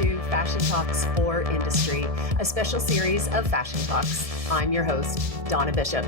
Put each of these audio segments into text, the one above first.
to Fashion Talks for Industry, a special series of Fashion Talks. I'm your host, Donna Bishop.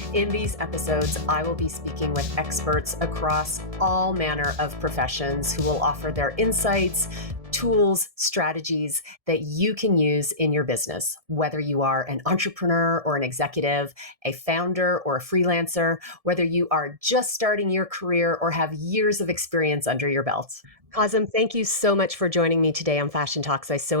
In these episodes, I will be speaking with experts across all manner of professions who will offer their insights, tools, strategies that you can use in your business, whether you are an entrepreneur or an executive, a founder or a freelancer, whether you are just starting your career or have years of experience under your belt. Qasim, thank you so much for joining me today on Fashion Talks. I so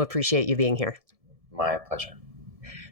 appreciate you being here. My pleasure.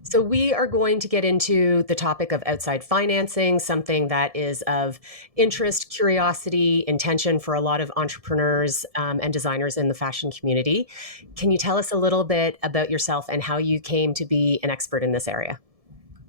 So we are going to get into the topic of outside financing, something that is of interest, curiosity, intention for a lot of entrepreneurs and designers in the fashion community. Can you tell us a little bit about yourself and how you came to be an expert in this area?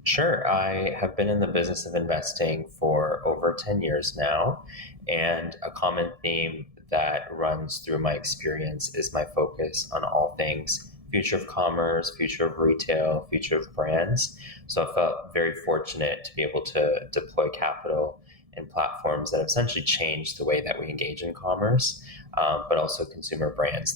Sure. I have been in the business of investing for over 10 years now. And a common theme that runs through my experience is my focus on all things future of commerce, future of retail, future of brands. So I felt very fortunate to be able to deploy capital in platforms that have essentially changed the way that we engage in commerce, but also consumer brands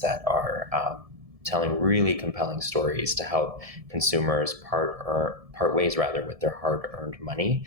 that are telling really compelling stories to help consumers part ways rather with their hard-earned money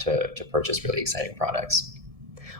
to purchase really exciting products.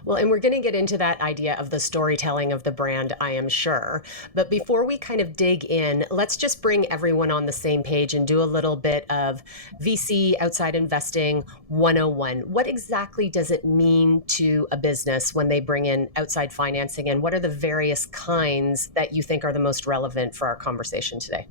Well, and we're going to get into that idea of the storytelling of the brand, I am sure. But before we kind of dig in, let's just bring everyone on the same page and do a little bit of VC outside investing 101. What exactly does it mean to a business when they bring in outside financing, and what are the various kinds that you think are the most relevant for our conversation today?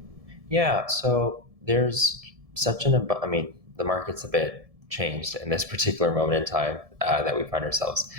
Yeah, so there's I mean, the market's a bit changed in this particular moment in time that we find ourselves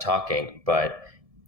talking, but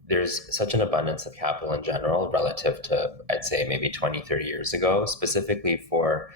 there's such an abundance of capital in general relative to, I'd say, maybe 20, 30 years ago, specifically for,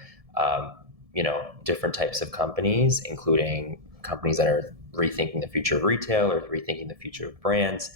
different types of companies, including companies that are rethinking the future of retail or rethinking the future of brands.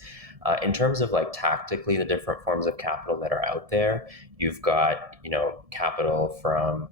In terms of like tactically the different forms of capital that are out there, you've got, capital from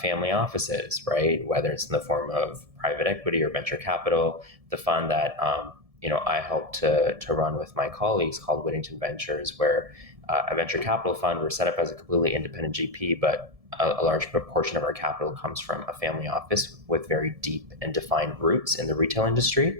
family offices, right? Whether it's in the form of private equity or venture capital. The fund that I helped to run with my colleagues called Wittington Ventures, where a venture capital fund. We're set up as a completely independent GP, but a large proportion of our capital comes from a family office with very deep and defined roots in the retail industry.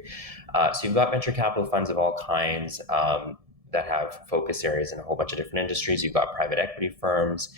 So you've got venture capital funds of all kinds that have focus areas in a whole bunch of different industries. You've got private equity firms.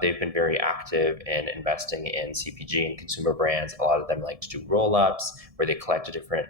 They've been very active in investing in CPG and consumer brands. A lot of them like to do roll-ups where they collect a different,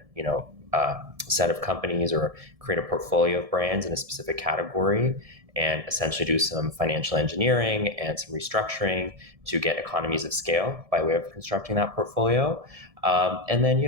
set of companies or create a portfolio of brands in a specific category and essentially do some financial engineering and some restructuring to get economies of scale by way of constructing that portfolio. And then,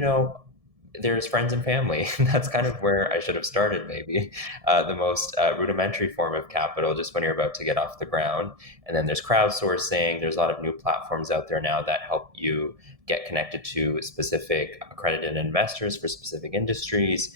there's friends and family. That's kind of where I should have started, maybe. The most rudimentary form of capital, just when you're about to get off the ground. And then there's crowdsourcing. There's a lot of new platforms out there now that help you get connected to specific accredited investors for specific industries.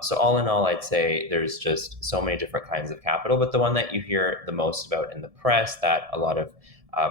So all in all, I'd say there's just so many different kinds of capital. But the one that you hear the most about in the press that a lot of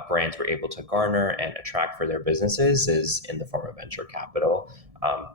brands were able to garner and attract for their businesses is in the form of venture capital,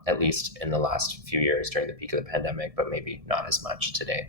at least in the last few years during the peak of the pandemic, but maybe not as much today.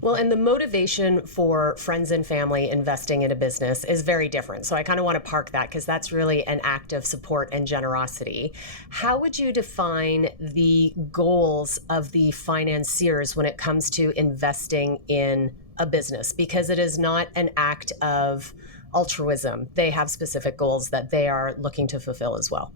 Well, and the motivation for friends and family investing in a business is very different. So I kind of want to park that because that's really an act of support and generosity. How would you define the goals of the financiers when it comes to investing in a business? Because it is not an act of altruism. They have specific goals that they are looking to fulfill as well.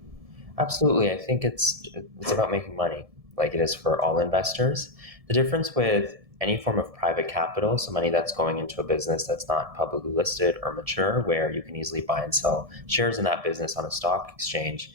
Absolutely. I think it's about making money, like it is for all investors. The difference with any form of private capital, so money that's going into a business that's not publicly listed or mature, where you can easily buy and sell shares in that business on a stock exchange.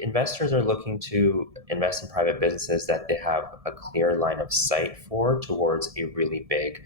Investors are looking to invest in private businesses that they have a clear line of sight for towards a really big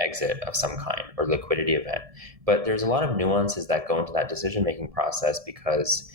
exit of some kind or liquidity event. But there's a lot of nuances that go into that decision-making process because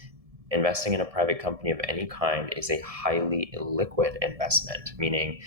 investing in a private company of any kind is a highly illiquid investment, meaning,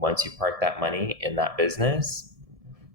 once you park that money in that business,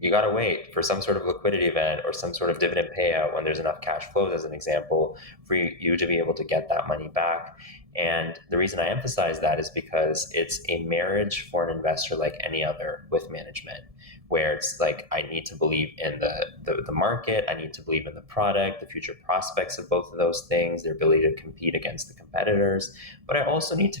you got to wait for some sort of liquidity event or some sort of dividend payout when there's enough cash flows, as an example, for you to be able to get that money back. And the reason I emphasize that is because it's a marriage for an investor like any other with management, where it's like, I need to believe in the market, I need to believe in the product, the future prospects of both of those things, their ability to compete against the competitors. But I also need to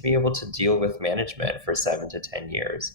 be able to deal with management for 7 to 10 years,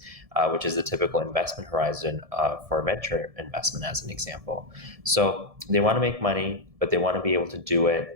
which is the typical investment horizon for venture investment, as an example. So they want to make money, but they want to be able to do it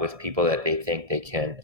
with people that they think they can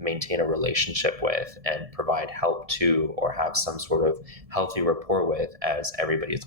maintain a relationship with and provide help to, or have some sort of healthy rapport with, as everybody is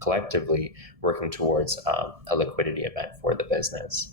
collectively working towards a liquidity event for the business.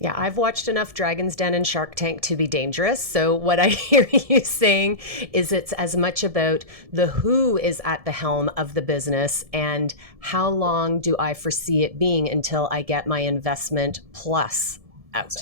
Yeah, I've watched enough Dragon's Den and Shark Tank to be dangerous. So, what I hear you saying is it's as much about the who is at the helm of the business and how long do I foresee it being until I get my investment plus out.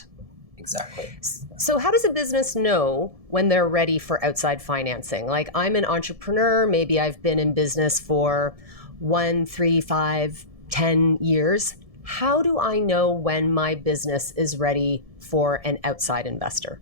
Exactly. So, how does a business know when they're ready for outside financing? Like, I'm an entrepreneur, maybe I've been in business for 1, 3, 5, 10 years. How do I know when my business is ready for an outside investor?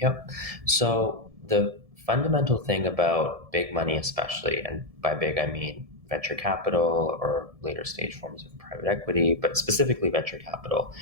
Yep. So the fundamental thing about big money, especially, and by big I mean venture capital or later stage forms of private equity, but specifically venture capital.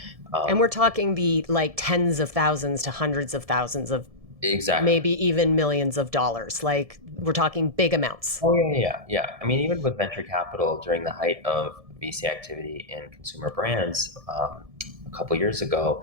And we're talking the like tens of thousands to hundreds of thousands of Exactly. maybe even millions of dollars. Like we're talking big amounts. Oh yeah. I mean, even with venture capital during the height of VC activity in consumer brands, a couple years ago,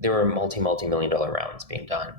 there were multi-million dollar rounds being done.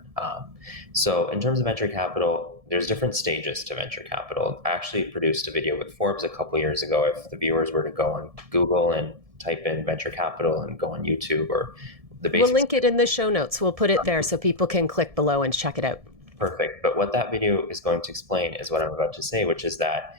So in terms of venture capital, there's different stages to venture capital. I actually produced a video with Forbes a couple years ago. If the viewers were to go on Google and type in venture capital and go on YouTube, or the We'll basics. link it in the show notes. We'll put it there so people can click below and check it out. Perfect. But what that video is going to explain is what I'm about to say, which is that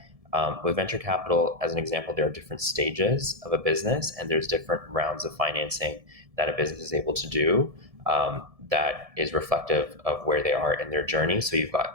with venture capital, as an example, there are different stages of a business, and there's different rounds of financing that a business is able to do that is reflective of where they are in their journey. So you've got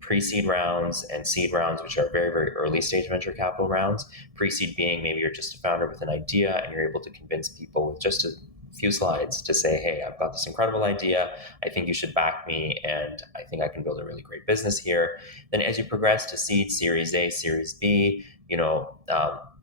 pre-seed rounds and seed rounds, which are very, very early stage venture capital rounds. Pre-seed being maybe you're just a founder with an idea and you're able to convince people with just a few slides to say, hey, I've got this incredible idea. I think you should back me, and I think I can build a really great business here. Then as you progress to seed, Series A, Series B,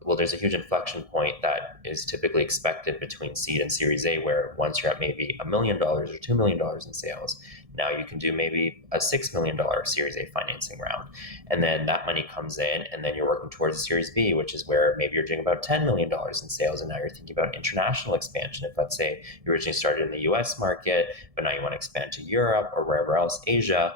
well, there's a huge inflection point that is typically expected between seed and Series A, where once you're at maybe $1 million or $2 million in sales, now you can do maybe a $6 million Series A financing round. And then that money comes in, and then you're working towards a Series B, which is where maybe you're doing about $10 million in sales. And now you're thinking about international expansion. If, let's say, you originally started in the US market, but now you want to expand to Europe or wherever else, Asia,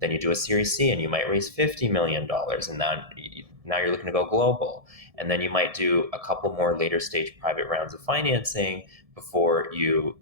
then you do a Series C and you might raise $50 million. And now you're looking to go global. And then you might do a couple more later stage private rounds of financing before you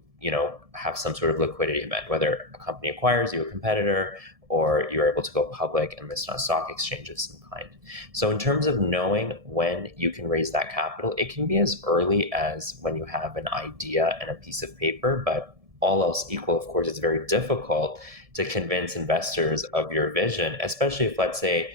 have some sort of liquidity event, whether a company acquires you, a competitor, or you're able to go public and list on a stock exchange of some kind. So in terms of knowing when you can raise that capital, it can be as early as when you have an idea and a piece of paper, but all else equal, of course, it's very difficult to convince investors of your vision, especially if, let's say,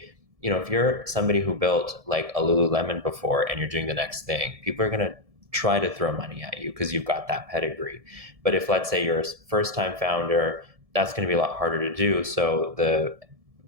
if you're somebody who built like a Lululemon before and you're doing the next thing, people are going to try to throw money at you because you've got that pedigree. But if, let's say, you're a first time founder, that's going to be a lot harder to do. So the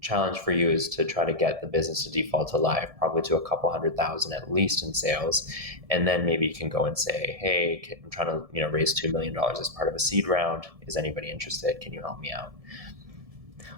challenge for you is to try to get the business to default to live, probably to a couple 100,000 at least in sales. And then maybe you can go and say, hey, I'm trying to raise $2 million as part of a seed round. Is anybody interested? Can you help me out?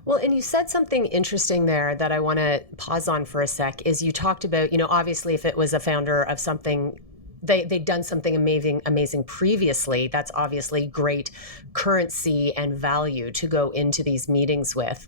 Well, and you said something interesting there that I want to pause on for a sec, is you talked about, obviously if it was a founder of something, they'd done something amazing previously, that's obviously great currency and value to go into these meetings with.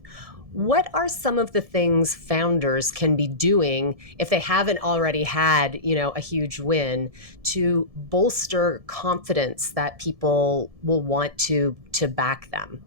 What are some of the things founders can be doing if they haven't already had, a huge win, to bolster confidence that people will want to back them?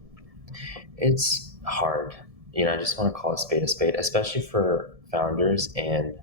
It's hard. I just want to call a spade, especially for founders in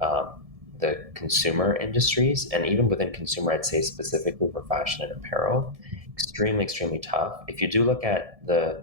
the consumer industries, and even within consumer, I'd say specifically for fashion and apparel, extremely, extremely tough. If you do look at the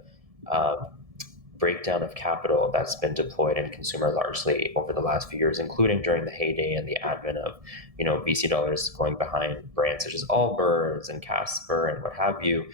breakdown of capital that's been deployed in consumer largely over the last few years, including during the heyday and the advent of VC dollars going behind brands such as Allbirds and Casper and what have you.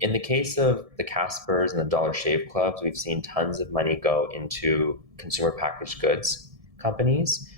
In the case of the Caspers and the Dollar Shave Clubs, we've seen tons of money go into consumer packaged goods companies.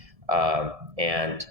And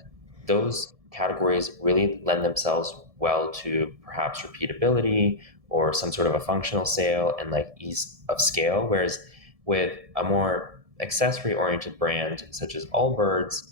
those categories really lend themselves well to perhaps repeatability or some sort of a functional sale and like ease of scale. Whereas with a more accessory oriented brand such as Allbirds,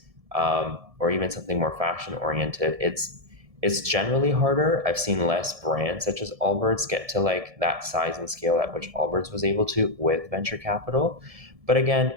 or even something more fashion oriented, it's generally harder. I've seen less brands such as Allbirds get to like that size and scale at which Allbirds was able to with venture capital. But again,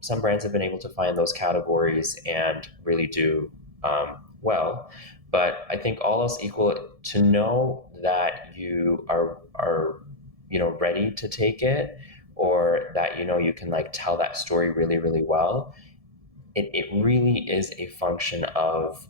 some brands have been able to find those categories and really do well. But I think all else equal, to know that you are ready to take it, or that you can like tell that story really really well. It really is a function of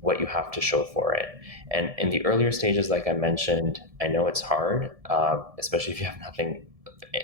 what you have to show for it. And in the earlier stages, like I mentioned, I know it's hard, especially if you have nothing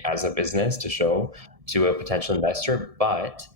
as a business to show to a potential investor. But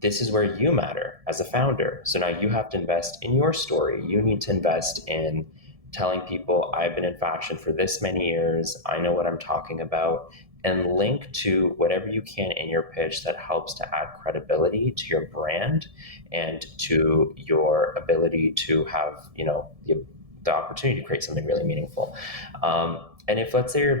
this is where you matter as a founder. So now you have to invest in your story. You need to invest in telling people, I've been in fashion for this many years, I know what I'm talking about, and link to whatever you can in your pitch that helps to add credibility to your brand and to your ability to have, the opportunity to create something really meaningful. And if, let's say, you're a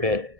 bit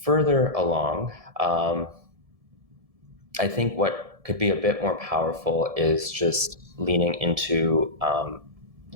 further along, I think what could be a bit more powerful is just leaning into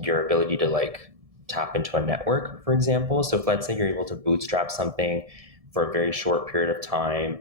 your ability to like tap into a network, for example. So if, let's say, you're able to bootstrap something for a very short period of time,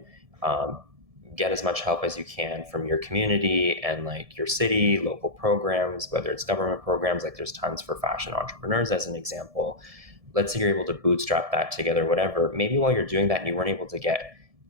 get as much help as you can from your community and like your city, local programs, whether it's government programs, like there's tons for fashion entrepreneurs as an example. Let's say you're able to bootstrap that together, whatever. Maybe while you're doing that and you weren't able to get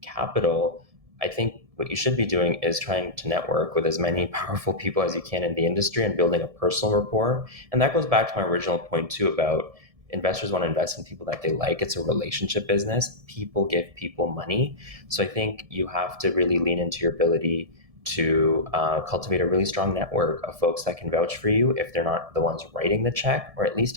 capital, I think what you should be doing is trying to network with as many powerful people as you can in the industry and building a personal rapport. And that goes back to my original point too about investors want to invest in people that they like. It's a relationship business. People give people money. So I think you have to really lean into your ability to cultivate a really strong network of folks that can vouch for you if they're not the ones writing the check, or at least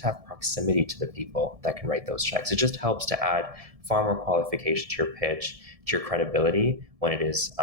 have proximity to the people that can write those checks. It just helps to add far more qualification to your pitch, to your credibility when it is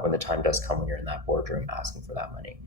when the time does come when you're in that boardroom asking for that money.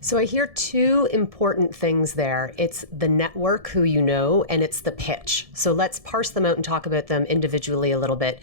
So I hear two important things there. It's the network, who you know, and it's the pitch. So let's parse them out and talk about them individually a little bit.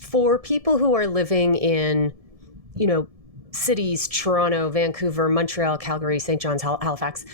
For people who are living in, cities, Toronto, Vancouver, Montreal, Calgary, St. John's, Halifax,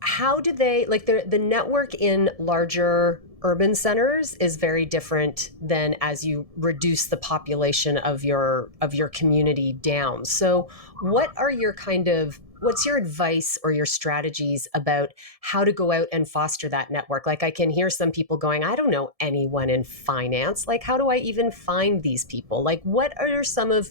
how do they, like, the network in larger urban centers is very different than as you reduce the population of your community down. So what's your advice or your strategies about how to go out and foster that network? Like, I can hear some people going, I don't know anyone in finance. Like, how do I even find these people? Like, what are some of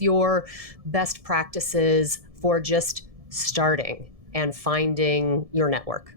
your best practices for just starting and finding your network?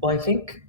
Well, I think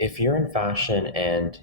if you're in fashion, and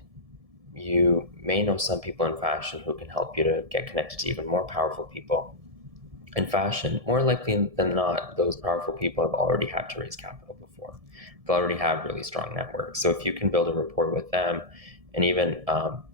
you may know some people in fashion who can help you to get connected to even more powerful people in fashion, more likely than not, those powerful people have already had to raise capital before. They already have really strong networks. So if you can build a rapport with them, and even,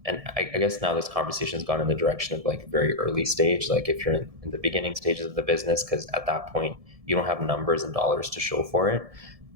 and I guess now this conversation has gone in the direction of like very early stage, like if you're in the beginning stages of the business, because at that point you don't have numbers and dollars to show for it.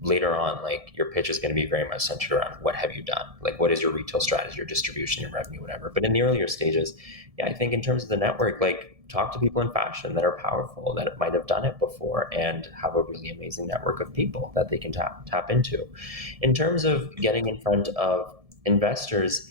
Later on, like your pitch is going to be very much centered around what have you done? Like what is your retail strategy, your distribution, your revenue, whatever. But in the earlier stages, yeah, I think in terms of the network, like talk to people in fashion that are powerful, that might have done it before, and have a really amazing network of people that they can tap into. In terms of getting in front of investors,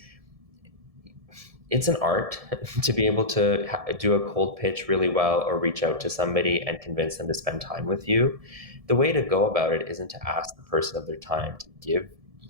it's an art to be able to do a cold pitch really well, or reach out to somebody and convince them to spend time with you. The way to go about it isn't to ask the person of their time to give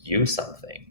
you something.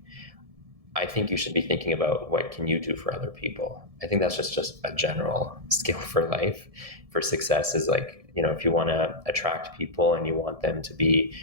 I think you should be thinking about what can you do for other people. I think that's just a general skill for life, for success, is like, if you want to attract people and you want them to be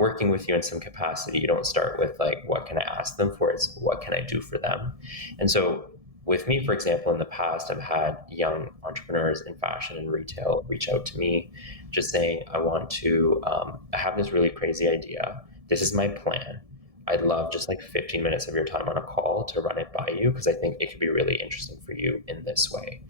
working with you in some capacity, you don't start with like, what can I ask them for? It's what can I do for them? And so with me, for example, in the past, I've had young entrepreneurs in fashion and retail reach out to me just saying, I want to, I have this really crazy idea. This is my plan. I'd love just like 15 minutes of your time on a call to run it by you because I think it could be really interesting for you in this way.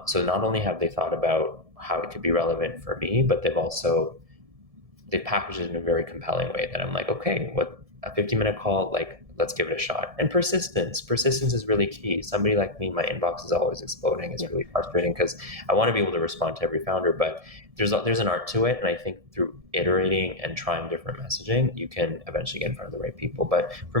So not only have they thought about how it could be relevant for me, but they packaged it in a very compelling way that I'm like, okay, what a 15-minute call, like, let's give it a shot. And persistence is really key. Somebody like me, my inbox is always exploding. It's really frustrating because I want to be able to respond to every founder, but there's an art to it. And I think through iterating and trying different messaging, you can eventually get in front of the right people. But for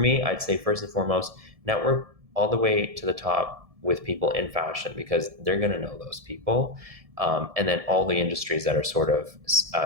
me, I'd say first and foremost, network all the way to the top with people in fashion because they're going to know those people. And then all the industries that are sort of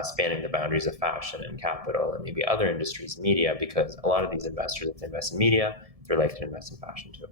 spanning the boundaries of fashion and capital and maybe other industries, media, because a lot of these investors, if they invest in media, they're likely to invest in fashion too.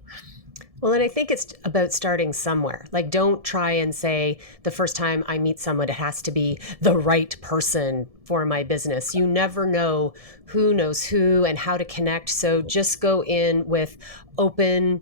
Well, and I think it's about starting somewhere. Like, don't try and say the first time I meet someone, it has to be the right person for my business. You never know who knows who and how to connect. So just go in with open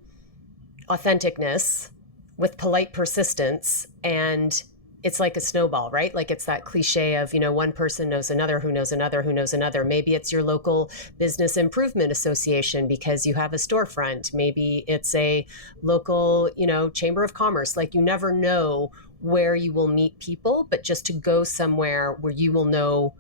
authenticness, with polite persistence, and it's like a snowball, right? Like it's that cliche of, one person knows another who knows another who knows another. Maybe it's your local business improvement association because you have a storefront. Maybe it's a local, chamber of commerce. Like you never know where you will meet people, but just to go somewhere where you will know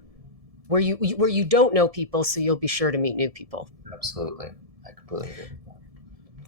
where you don't know people, so you'll be sure to meet new people. Absolutely. I completely agree.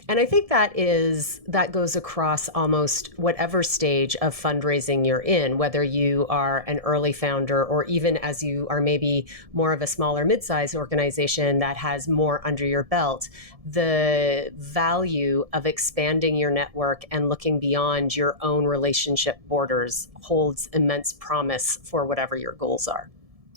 And I think that goes across almost whatever stage of fundraising you're in, whether you are an early founder or even as you are maybe more of a smaller mid-sized organization that has more under your belt. The value of expanding your network and looking beyond your own relationship borders holds immense promise for whatever your goals are.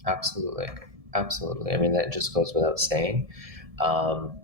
Absolutely. Absolutely. I mean, that just goes without saying. Um,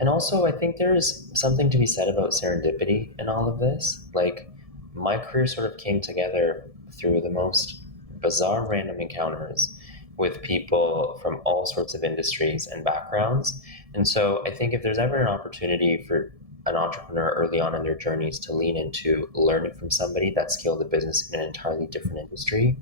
And also, I think there's something to be said about serendipity in all of this. Like, my career sort of came together through the most bizarre random encounters with people from all sorts of industries and backgrounds. And so, I think if there's ever an opportunity for an entrepreneur early on in their journeys to lean into learning from somebody that scaled the business in an entirely different industry,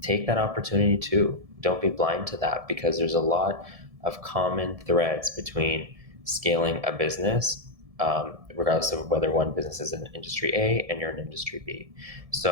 take that opportunity too. Don't be blind to that because there's a lot of common threads between scaling a business, regardless of whether one business is in industry A and you're in industry B. So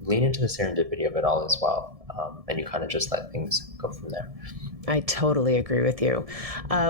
lean into the serendipity of it all as well. And you kind of just let things go from there. I totally agree with you.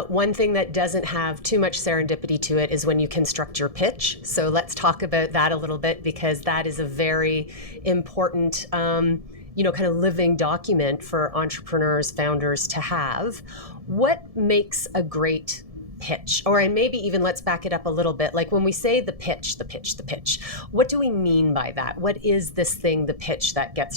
One thing that doesn't have too much serendipity to it is when you construct your pitch. So let's talk about that a little bit because that is a very important, kind of living document for entrepreneurs, founders to have. What makes a great pitch? Or maybe even let's back it up a little bit. Like when we say the pitch, what do we mean by that? What is this thing, the pitch, that gets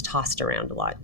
tossed around a lot?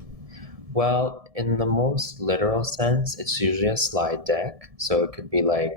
Well, in the most literal sense, it's usually a slide deck. So it could be like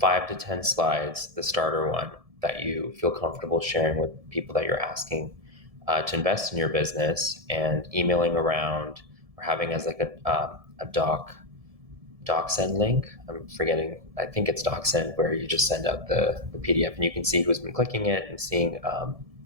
5 to 10 slides, the starter one that you feel comfortable sharing with people that you're asking to invest in your business and emailing around or having as like a doc send link. I'm forgetting, I think it's doc send where you just send out the PDF and you can see who's been clicking it and seeing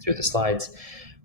through the slides.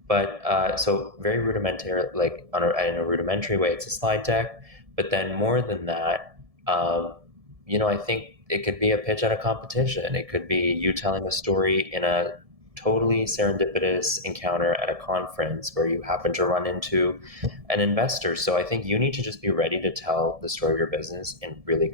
But so very rudimentary, like in a rudimentary way, it's a slide deck. But then more than that, I think it could be a pitch at a competition. It could be you telling a story in a totally serendipitous encounter at a conference where you happen to run into an investor. So I think you need to just be ready to tell the story of your business in really in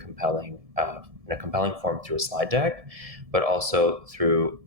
a compelling form through a slide deck, but also through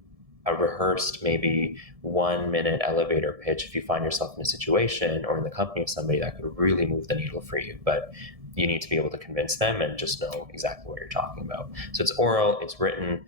a rehearsed, maybe 1 minute elevator pitch if you find yourself in a situation or in the company of somebody that could really move the needle for you. But you need to be able to convince them and just know exactly what you're talking about. So it's oral, it's written,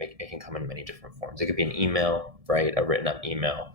it can come in many different forms. It could be an email, right? A written up email.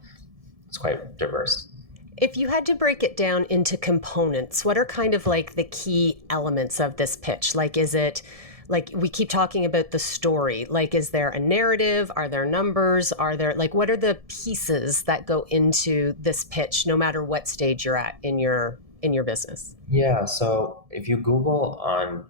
It's quite diverse. If you had to break it down into components, what are kind of like the key elements of this pitch? Like, is it like we keep talking about the story? Like, is there a narrative? Are there numbers? What are the pieces that go into this pitch, no matter what stage you're at in your business? Yeah. So if you Google on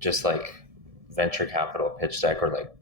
just like venture capital pitch deck or like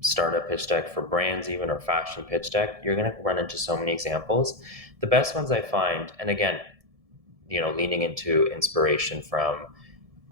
startup pitch deck for brands even or fashion pitch deck, you're going to run into so many examples. The best ones I find, and again, leaning into inspiration from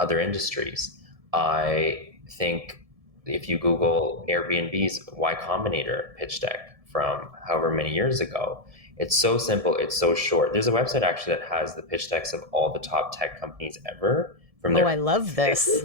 other industries, I think if you Google Airbnb's Y Combinator pitch deck from however many years ago, it's so simple, it's so short. There's a website actually that has the pitch decks of all the top tech companies ever from Oh, their I love this.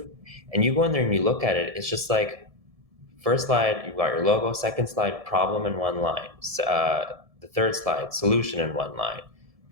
and you go in there and you look at it, it's just like first slide, you've got your logo. Second slide, problem in one line. The third slide, solution in one line.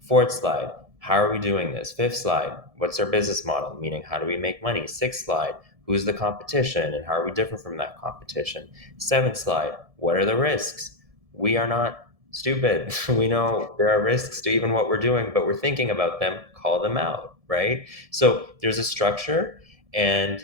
Fourth slide, how are we doing this? Fifth slide, what's our business model? Meaning, how do we make money? Sixth slide, who's the competition and how are we different from that competition? Seventh slide, what are the risks? We are not stupid. We know there are risks to even what we're doing, but we're thinking about them, call them out, right? So there's a structure, and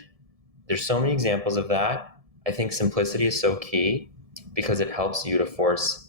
there's so many examples of that. I think simplicity is so key because it helps you to force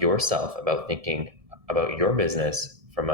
yourself about thinking about your business from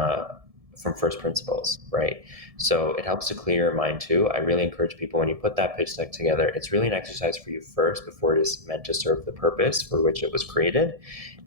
first principles, right? So it helps to clear your mind too. I really encourage people when you put that pitch deck together, it's really an exercise for you first before it is meant to serve the purpose for which it was created,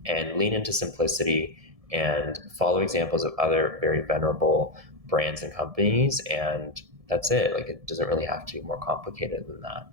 and lean into simplicity and follow examples of other very venerable brands and companies, and that's it. Like, it doesn't really have to be more complicated than that.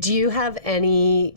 Do you have any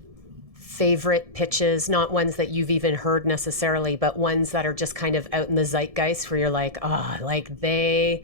favorite pitches, not ones that you've even heard necessarily, but ones that are just kind of out in the zeitgeist where you're like, oh, like they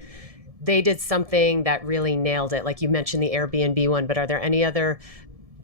did something that really nailed it? Like you mentioned the Airbnb one, but are there any other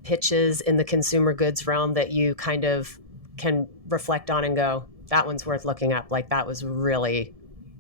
pitches in the consumer goods realm that you kind of can reflect on and go, that one's worth looking up? Like that was really,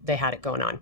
they had it going on.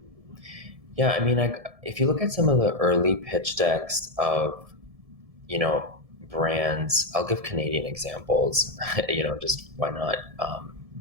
Yeah, I mean, if you look at some of the early pitch decks of, you know, brands, I'll give Canadian examples, just why not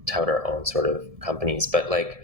tout our own sort of companies. But like,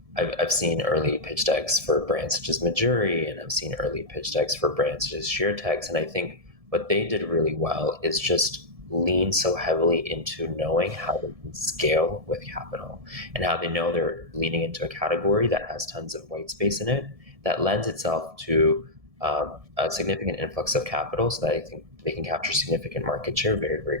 I've seen early pitch decks for brands such as Majuri, and I've seen early pitch decks for brands such as SheerTex. And I think what they did really well is just lean so heavily into knowing how they can scale with capital, and how they know they're leaning into a category that has tons of white space in it that lends itself to a significant influx of capital, so that I think they can capture significant market share very, very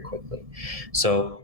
quickly. So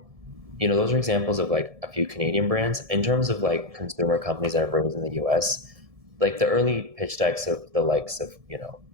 those are examples of like a few Canadian brands. In terms of like consumer companies that have raised in the US, like the early pitch decks of the likes of,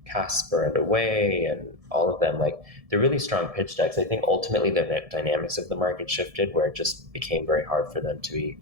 Casper and Away and all of them, like they're really strong pitch decks. I think ultimately the dynamics of the market shifted where it just became very hard for them to be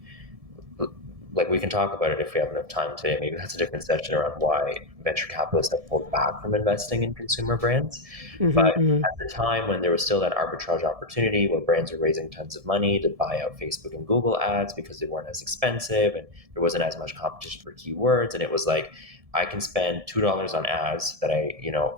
like, we can talk about it if we have enough time today. Maybe that's a different session around why venture capitalists have pulled back from investing in consumer brands. But Mm-hmm. at the time when there was still that arbitrage opportunity where brands were raising tons of money to buy out Facebook and Google ads because they weren't as expensive and there wasn't as much competition for keywords, and it was like, I can spend $2 on ads that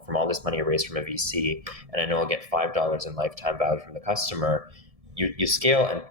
from all this money I raised from a VC, and I know I'll get $5 in lifetime value from the customer. You scale and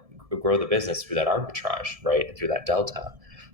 grow the business through that arbitrage, right? And through that delta.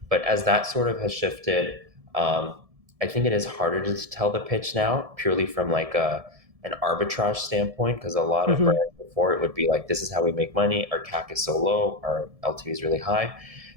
But as that sort of has shifted, I think it is harder to tell the pitch now purely from like an arbitrage standpoint, because a lot of Mm-hmm. brands before it would be like, this is how we make money. Our CAC is so low, our LTV is really high.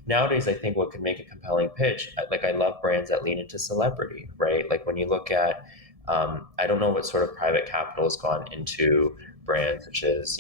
Nowadays, I think what could make a compelling pitch, like I love brands that lean into celebrity, right? Like when you look at, I don't know what sort of private capital has gone into brands such as,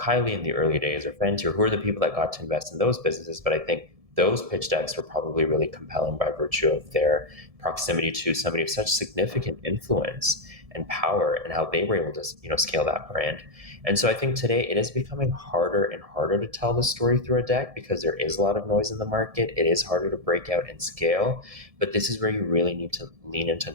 Kylie in the early days, or Fenty, who are the people that got to invest in those businesses. But I think those pitch decks were probably really compelling by virtue of their proximity to somebody of such significant influence and power, and how they were able to, scale that brand. And so I think today it is becoming harder and harder to tell the story through a deck because there is a lot of noise in the market. It is harder to break out and scale, but this is where you really need to lean into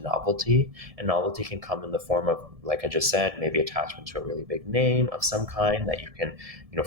novelty. And novelty can come in the form of, like I just said, maybe attachment to a really big name of some kind that you can,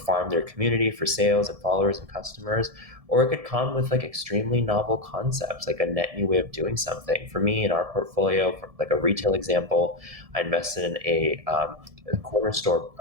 farm their community for sales and followers and customers. Or it could come with like extremely novel concepts, like a net new way of doing something. For me, in our portfolio, for like a retail example, I invested in a corner store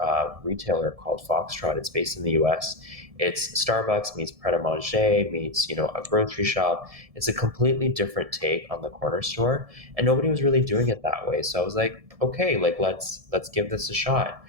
retailer called Foxtrot. It's based in the US. It's Starbucks meets Pret a Manger meets, a grocery shop. It's a completely different take on the corner store, and nobody was really doing it that way. So I was like, okay, like let's give this a shot.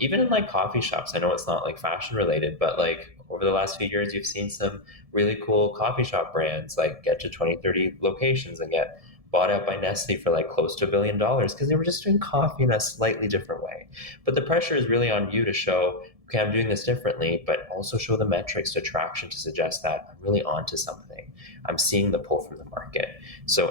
Even in like coffee shops, I know it's not like fashion related, but like over the last few years, you've seen some really cool coffee shop brands like get to 20, 30 locations and get bought out by Nestle for like close to $1 billion because they were just doing coffee in a slightly different way. But the pressure is really on you to show okay, I'm doing this differently, but also show the metrics to traction to suggest that I'm really onto something. I'm seeing the pull from the market. So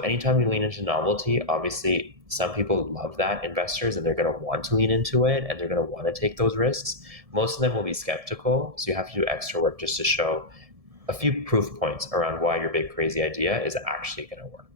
anytime you lean into novelty, obviously some people love that, investors, and they're going to want to lean into it and they're going to want to take those risks. Most of them will be skeptical. So you have to do extra work just to show a few proof points around why your big crazy idea is actually going to work.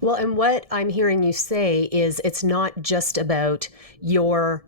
Well, and what I'm hearing you say is it's not just about your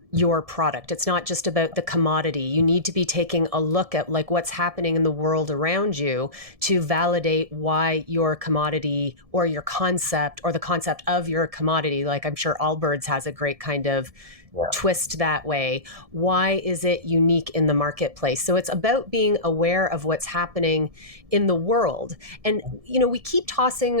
product. It's not just about the commodity. You need to be taking a look at like what's happening in the world around you to validate why your commodity or your concept or the concept of your commodity, like I'm sure Allbirds has a great kind of Yeah. twist that way. Why is it unique in the marketplace? So it's about being aware of what's happening in the world. And, we keep tossing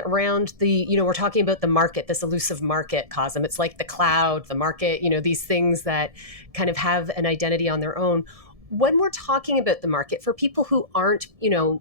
around we're talking about the market, this elusive market, Qasim. It's like the cloud, the market, these things that kind of have an identity on their own. When we're talking about the market for people who aren't,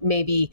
maybe,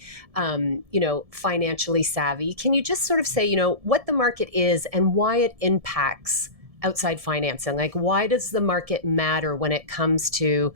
financially savvy, can you just sort of say, what the market is and why it impacts outside financing? Like, why does the market matter when it comes to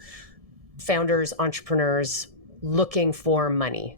founders, entrepreneurs looking for money?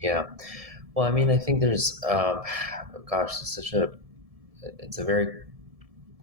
Yeah. Well, I mean, I think there's, gosh, it's a very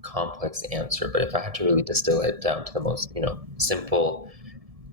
complex answer, but if I had to really distill it down to the most, simple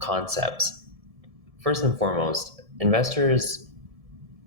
concepts, first and foremost, investors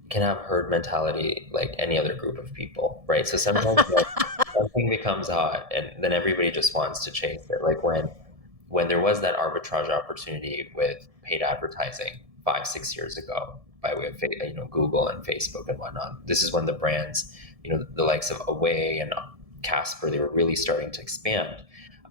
can have herd mentality like any other group of people, right? So sometimes like, something becomes hot and then everybody just wants to chase it. Like when there was that arbitrage opportunity with paid advertising 5, 6 years ago by way of Google and Facebook and whatnot. This is when the brands, the likes of Away and Casper, they were really starting to expand.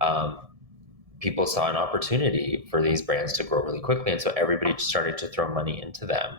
Um, People saw an opportunity for these brands to grow really quickly, and so everybody started to throw money into them,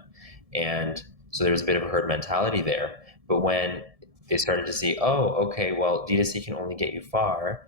and so there was a bit of a herd mentality there. But when they started to see, oh, okay, well, D2C can only get you far,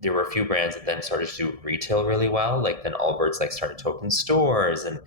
there were a few brands that then started to do retail really well. Like then Allbirds like started to open stores, and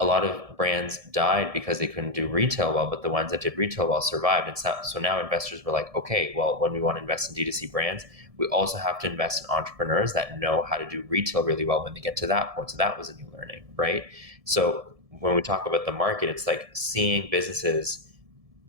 a lot of brands died because they couldn't do retail well, but the ones that did retail well survived. And so now investors were like, okay, well, when we want to invest in D2C brands, we also have to invest in entrepreneurs that know how to do retail really well when they get to that point. So that was a new learning, right? So when we talk about the market, it's like seeing businesses,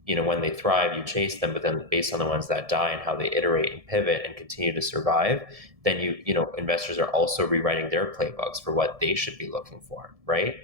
when they thrive, you chase them, but then based on the ones that die and how they iterate and pivot and continue to survive, then investors are also rewriting their playbooks for what they should be looking for, right?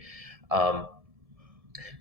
Um,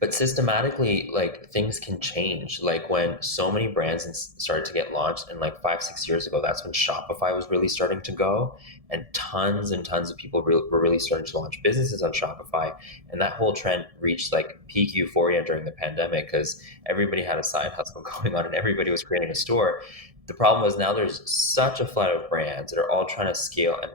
but systematically, like things can change. Like when so many brands started to get launched, and like 5, 6 years ago, that's when Shopify was really starting to go, and tons of people were really starting to launch businesses on Shopify. And that whole trend reached like peak euphoria during the pandemic because everybody had a side hustle going on and everybody was creating a store. The problem was now there's such a flood of brands that are all trying to scale and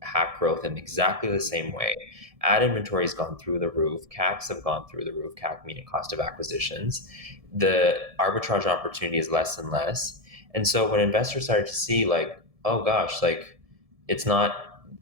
hack growth in exactly the same way. Ad inventory has gone through the roof. CACs have gone through the roof. CAC meaning cost of acquisitions. The arbitrage opportunity is less and less. And so when investors started to see like, oh gosh, like it's not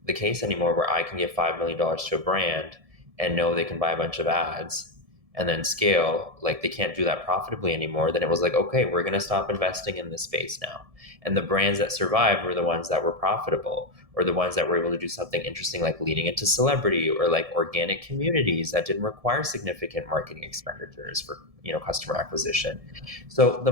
the case anymore where I can give $5 million to a brand and know they can buy a bunch of ads and then scale, like they can't do that profitably anymore, then it was like, okay, we're going to stop investing in this space now. And the brands that survived were the ones that were profitable, or the ones that were able to do something interesting like leaning into celebrity or like organic communities that didn't require significant marketing expenditures for customer acquisition. So the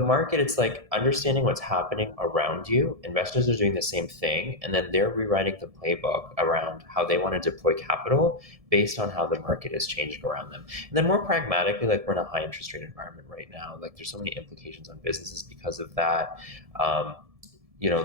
market, it's like understanding what's happening around you. Investors are doing the same thing, and then they're rewriting the playbook around how they want to deploy capital based on how the market is changing around them. And then more pragmatically, like we're in a high interest rate environment right now, like there's so many implications on businesses because of that.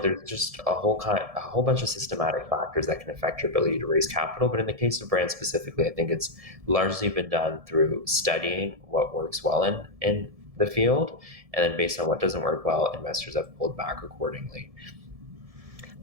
There's just a whole bunch of systematic factors that can affect your ability to raise capital. But in the case of brands specifically, I think it's largely been done through studying what works well in the field, and then based on what doesn't work well, investors have pulled back accordingly.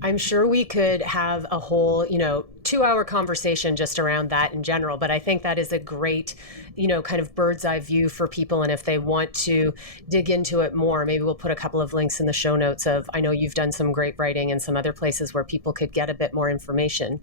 I'm sure we could have a whole, 2-hour conversation just around that in general. But I think that is a great, kind of bird's eye view for people. And if they want to dig into it more, maybe we'll put a couple of links in the show notes of, I know you've done some great writing and some other places where people could get a bit more information.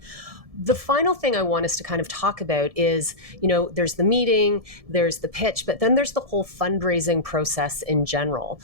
The final thing I want us to kind of talk about is, there's the meeting, there's the pitch, but then there's the whole fundraising process in general.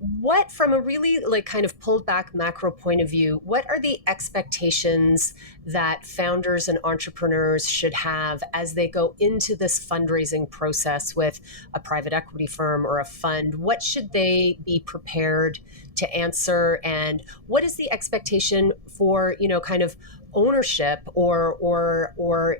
what, from a really like kind of pulled back macro point of view, what are the expectations that founders and entrepreneurs should have as they go into this fundraising process with a private equity firm or a fund? What should they be prepared to answer, and what is the expectation for, kind of ownership, or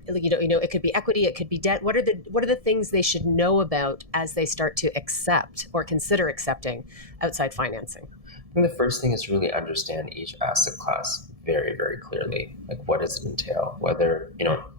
it could be equity, it could be debt? What are the things they should know about as they start to accept or consider accepting outside financing? I think the first thing is to really understand each asset class very, very clearly. Like, what does it entail? Whether,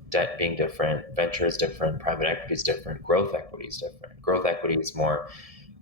debt being different, venture is different, private equity is different, growth equity is different. Growth equity is more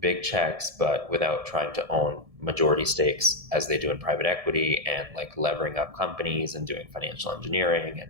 big checks, but without trying to own majority stakes as they do in private equity, and like levering up companies and doing financial engineering and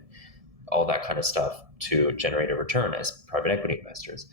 all that kind of stuff to generate a return as private equity investors.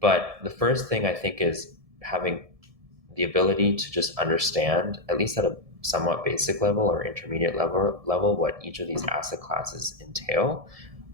But the first thing I think is having the ability to just understand, at least at a somewhat basic level or intermediate level, what each of these asset classes entail.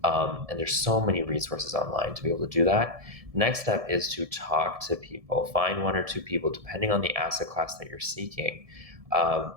And there's so many resources online to be able to do that. Next step is to talk to people, find one or two people, depending on the asset class that you're seeking, um,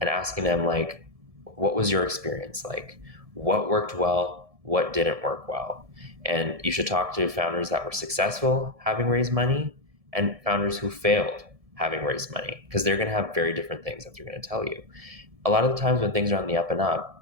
and asking them, like, what was your experience like? What worked well? What didn't work well? And you should talk to founders that were successful having raised money and founders who failed having raised money, because they're going to have very different things that they're going to tell you. A lot of the times when things are on the up and up,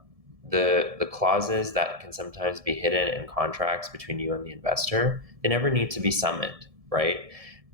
the clauses that can sometimes be hidden in contracts between you and the investor, they never need to be summoned, right?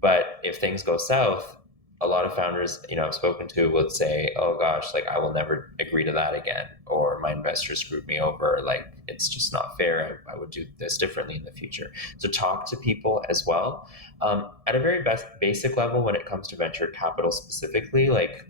But if things go south, a lot of founders, I've spoken to would say, oh gosh, like I will never agree to that again, or my investor screwed me over, like it's just not fair, I would do this differently in the future. So talk to people as well. At a very basic level, when it comes to venture capital specifically, like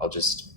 I'll just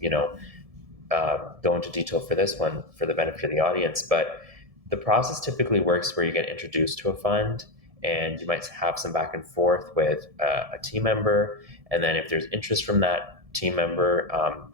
go into detail for this one for the benefit of the audience, but the process typically works where you get introduced to a fund and you might have some back and forth with a team member. And then if there's interest from that team member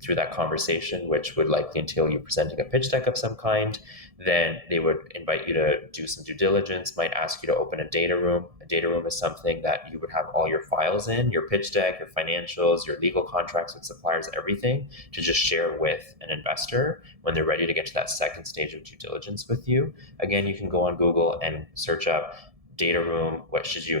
through that conversation, which would likely entail you presenting a pitch deck of some kind, then they would invite you to do some due diligence, might ask you to open a data room. A data room is something that you would have all your files in, your pitch deck, your financials, your legal contracts with suppliers, everything, to just share with an investor when they're ready to get to that second stage of due diligence with you. Again, you can go on Google and search up data room, what should you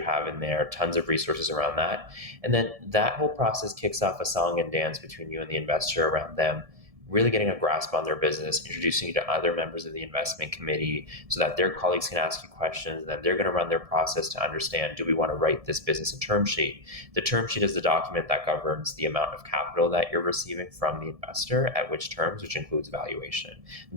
have in there, tons of resources around that. And then that whole process kicks off a song and dance between you and the investor around them really getting a grasp on their business, introducing you to other members of the investment committee so that their colleagues can ask you questions. And then they're going to run their process to understand, do we want to write this business a term sheet? The term sheet is the document that governs the amount of capital that you're receiving from the investor at which terms, which includes valuation. And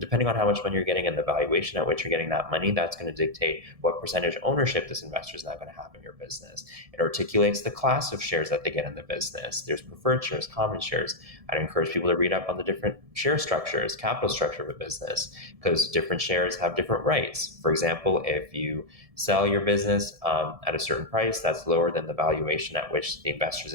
depending on how much money you're getting and the valuation at which you're getting that money, that's going to dictate what percentage ownership this investor is now going to have in your business. It articulates the class of shares that they get in the business. There's preferred shares, common shares. I'd encourage people to read up on the different share structures, capital structure of a business, because different shares have different rights. For example, if you sell your business at a certain price that's lower than the valuation at which the investors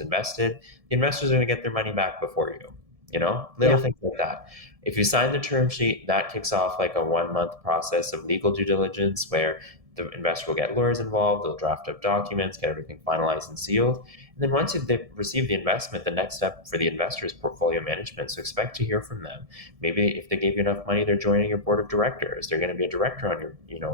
invested, the investors are going to get their money back before you. Little Yeah. things like that. If you sign the term sheet, that kicks off like a 1 month process of legal due diligence where the investor will get lawyers involved, they'll draft up documents, get everything finalized and sealed. And then once they've received the investment, the next step for the investor is portfolio management. So expect to hear from them. Maybe if they gave you enough money, they're joining your board of directors. They're going to be a director on your,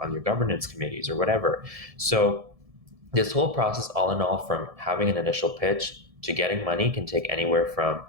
on your governance committees or whatever. So this whole process, all in all, from having an initial pitch to getting money, can take anywhere from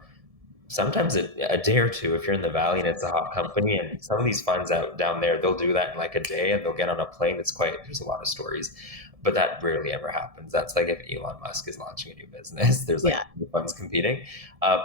sometimes a day or two if you're in the valley and it's a hot company. And some of these funds out down there, they'll do that in like a day and they'll get on a plane. There's a lot of stories, but that rarely ever happens. That's like if Elon Musk is launching a new business, there's like Yeah. new funds competing.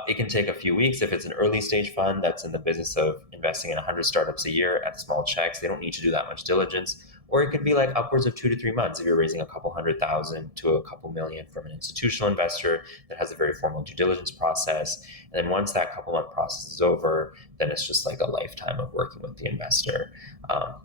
It can take a few weeks if it's an early stage fund that's in the business of investing in 100 startups a year at small checks. They don't need to do that much diligence. Or it could be like upwards of 2 to 3 months if you're raising a couple 100,000 to a couple million from an institutional investor that has a very formal due diligence process. And then once that couple month process is over, then it's just like a lifetime of working with the investor,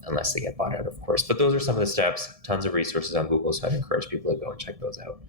unless they get bought out, of course. But those are some of the steps, tons of resources on Google. So I'd encourage people to go and check those out.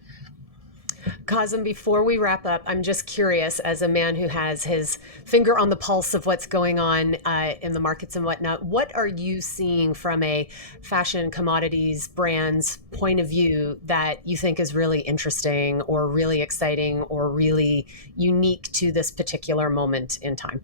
Qasim, before we wrap up, I'm just curious, as a man who has his finger on the pulse of what's going on in the markets and whatnot, what are you seeing from a fashion commodities brands point of view that you think is really interesting or really exciting or really unique to this particular moment in time?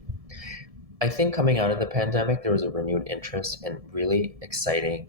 I think coming out of the pandemic, there was a renewed interest in really exciting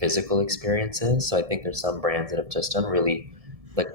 physical experiences. So I think there's some brands that have just done really like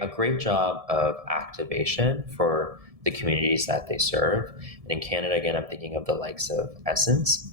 a great job of activation for the communities that they serve. And in Canada, again, I'm thinking of the likes of Essence.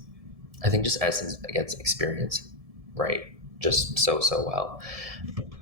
I think just Essence gets experience right just so well.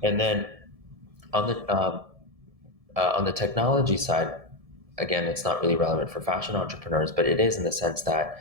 And then on the technology side, again, it's not really relevant for fashion entrepreneurs, but it is in the sense that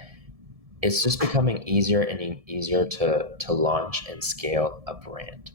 it's just becoming easier and easier to launch and scale a brand.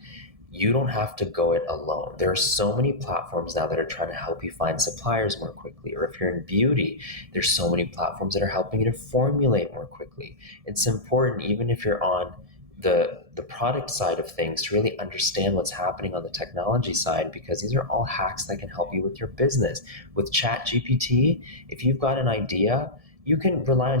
You don't have to go it alone. There are so many platforms now that are trying to help you find suppliers more quickly. Or if you're in beauty, there's so many platforms that are helping you to formulate more quickly. It's important, even if you're on the product side of things, to really understand what's happening on the technology side, because these are all hacks that can help you with your business. With ChatGPT, if you've got an idea, you can rely on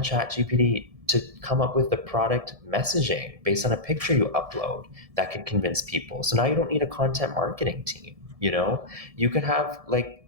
ChatGPT to come up with the product messaging based on a picture you upload that can convince people. So now you don't need a content marketing team. You could have like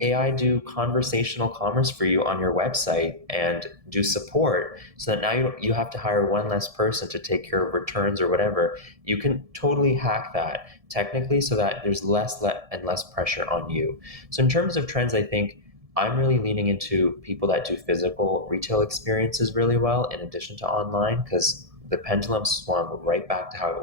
AI do conversational commerce for you on your website and do support, so that now you have to hire one less person to take care of returns or whatever. You can totally hack that technically so that there's less and less pressure on you. So in terms of trends, I think I'm really leaning into people that do physical retail experiences really well in addition to online, because the pendulum swung right back to how it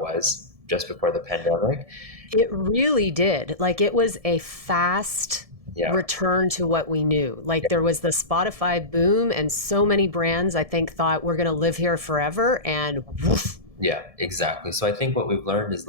was just before the pandemic. It really did. Like, it was a fast Yeah. return to what we knew. Like, there was the Spotify boom, and so many brands, I think, thought we're going to live here forever, and woof. Yeah, exactly. So I think what we've learned is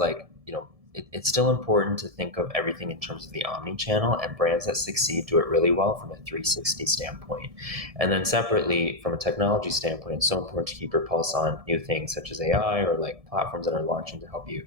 it's still important to think of everything in terms of the omni-channel, and brands that succeed do it really well from a 360 standpoint. And then separately, from a technology standpoint, it's so important to keep your pulse on new things such as AI, or like platforms that are launching to help you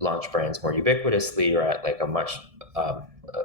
launch brands more ubiquitously or at like a much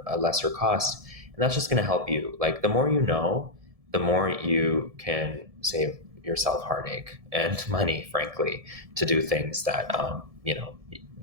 a lesser cost. And that's just going to help you. Like, the more you know, the more you can save yourself heartache and money, frankly, to do things that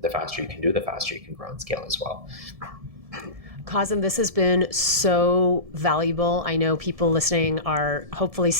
the faster you can do, the faster you can grow and scale as well. Qasim, this has been so valuable. I know people listening are hopefully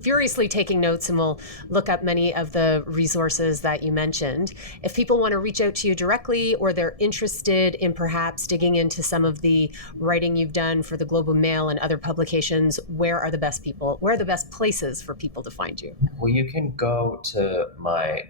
furiously taking notes and will look up many of the resources that you mentioned. If people want to reach out to you directly, or they're interested in perhaps digging into some of the writing you've done for the Globe and Mail and other publications, where are the best places for people to find you? Well, you can go to my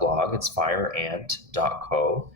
blog. It's fireant.co.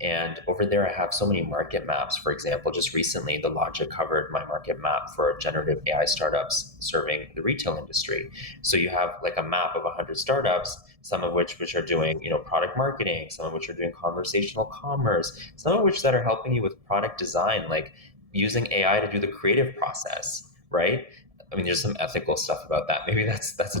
And over there, I have so many market maps. For example, just recently, The Logic covered my market map for generative AI startups serving the retail industry. So you have like a map of 100 startups, some of which are doing, product marketing, some of which are doing conversational commerce, some of which that are helping you with product design, like using AI to do the creative process, right? I mean, there's some ethical stuff about that. Maybe that's a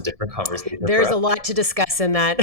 different conversation. There's a lot to discuss in that.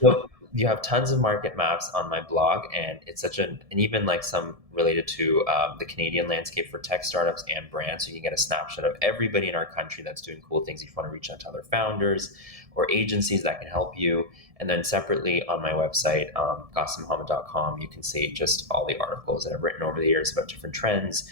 So you have tons of market maps on my blog, and it's and even like some related to the Canadian landscape for tech startups and brands. So you can get a snapshot of everybody in our country that's doing cool things. If you want to reach out to other founders or agencies that can help you. And then separately on my website, QasimMohammad.com, you can see just all the articles that I've written over the years about different trends,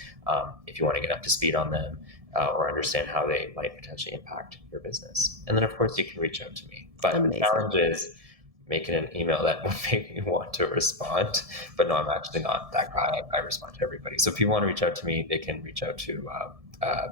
if you want to get up to speed on them. Or understand how they might potentially impact your business. And then, of course, you can reach out to me. But Amazing. The challenge is making an email that will make me want to respond. But no, I'm actually not that guy. I respond to everybody. So if people want to reach out to me, they can reach out to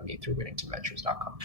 me through WittingtonVentures.com.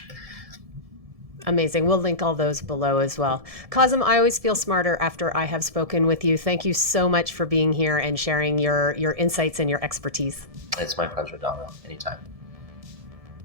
Amazing. We'll link all those below as well. Qasim, I always feel smarter after I have spoken with you. Thank you so much for being here and sharing your insights and your expertise. It's my pleasure, Donna. Anytime.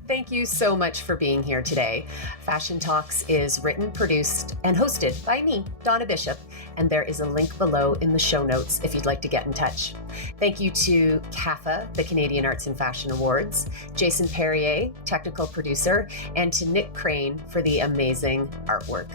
Thank you so much for being here today. Fashion Talks is written, produced, and hosted by me, Donna Bishop, and there is a link below in the show notes if you'd like to get in touch. Thank you to CAFA, the Canadian Arts and Fashion Awards, Jason Perrier, technical producer, and to Nick Crane for the amazing artwork.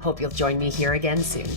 Hope you'll join me here again soon.